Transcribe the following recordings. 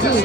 Sorry,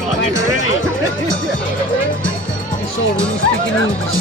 non speak in English.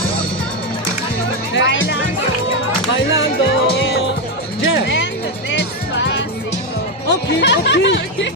Bailando. Bailando. Yeah. And despacito. Okay, okay.